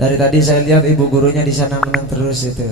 Dari tadi saya lihat ibu gurunya di sana menang terus itu.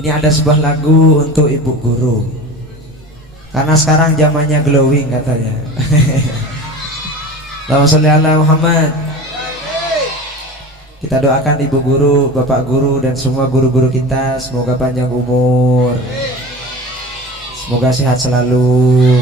Ini ada sebuah lagu untuk ibu guru. Karena sekarang zamannya glowing katanya. Allahumma sholli ala Muhammad. Kita doakan ibu guru, bapak guru dan semua guru-guru kita semoga panjang umur. Semoga sehat selalu.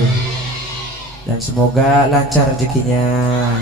Dan semoga lancar rezekinya.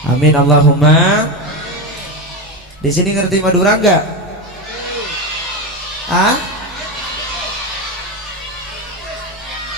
Amin Allahumma. Di sini ngerti Madura enggak? Ah?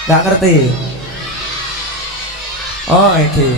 Enggak ngerti. Oh, oke.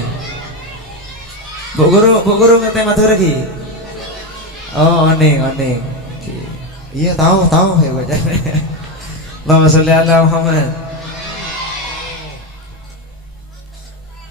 Bu guru ngerti Madura ki? Oh, oning. Okay. Iya, tahu ya baca. Allahumma sholli ala Muhammad.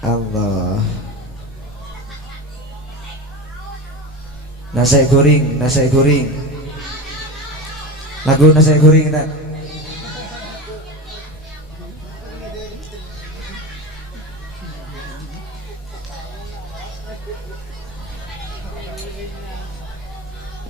Allah. Nasi goreng. Lagu nasi goreng tak?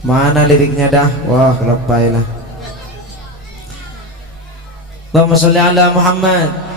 Mana liriknya dah? Wah, lebay lah. Allahumma sholli ala Muhammad.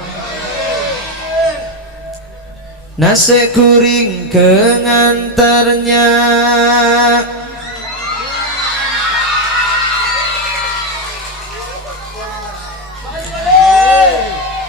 Nasi kuring kengantarnya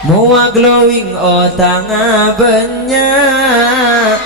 mua glowing otang banyak.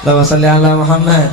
Allahumma sholli ala Muhammad.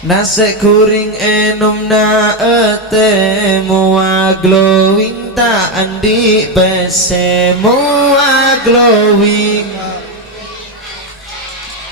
Nasi kuring enum na ete mua glowing ta andi pese mua glowing.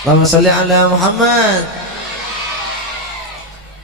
Allahumma sholli ala Muhammad.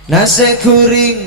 Nasi kuring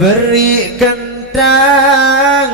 beri kentang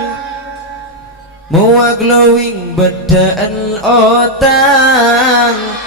mua glowing bedaan otang.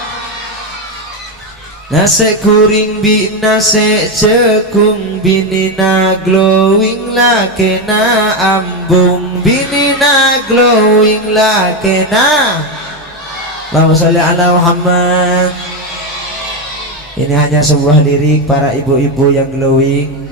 Nasi kuring bi nasi cekung binina glowing la kena ambung binina glowing la kena. Allahumma sholli ala Muhammad. Ini hanya sebuah lirik para ibu-ibu yang glowing.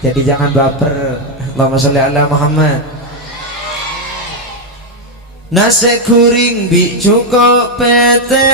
Jadi jangan baper. Allahumma sholli ala Muhammad. Nasi kuring bi cukup pete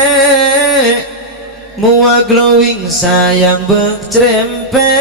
mua glowing sayang bercerempe.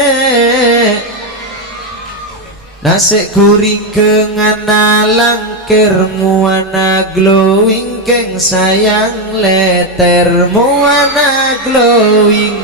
Nasi kuring kengana langkir muana glowing keng sayang leter muana glowing.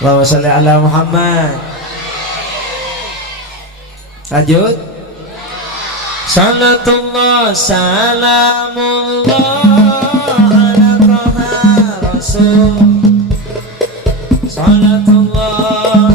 Allahumma sholli ala Muhammad. Lanjut. Salatullah salamullah Salatullah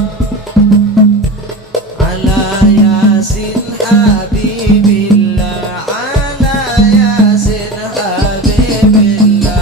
ala yasin habibillah ala yasin habibillah.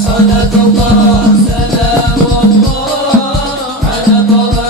Salatullah salamullah ala taha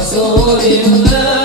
rasulillah.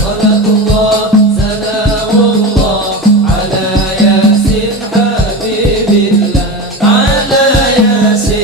Salatullah salamullah ala yasin habibillah ala yasin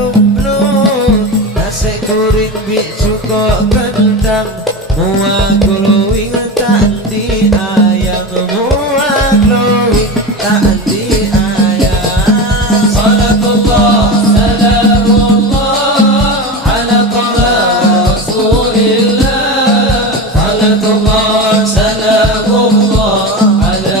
Salatullah salamullah ala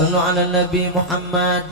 sallu ala Nabi Muhammad.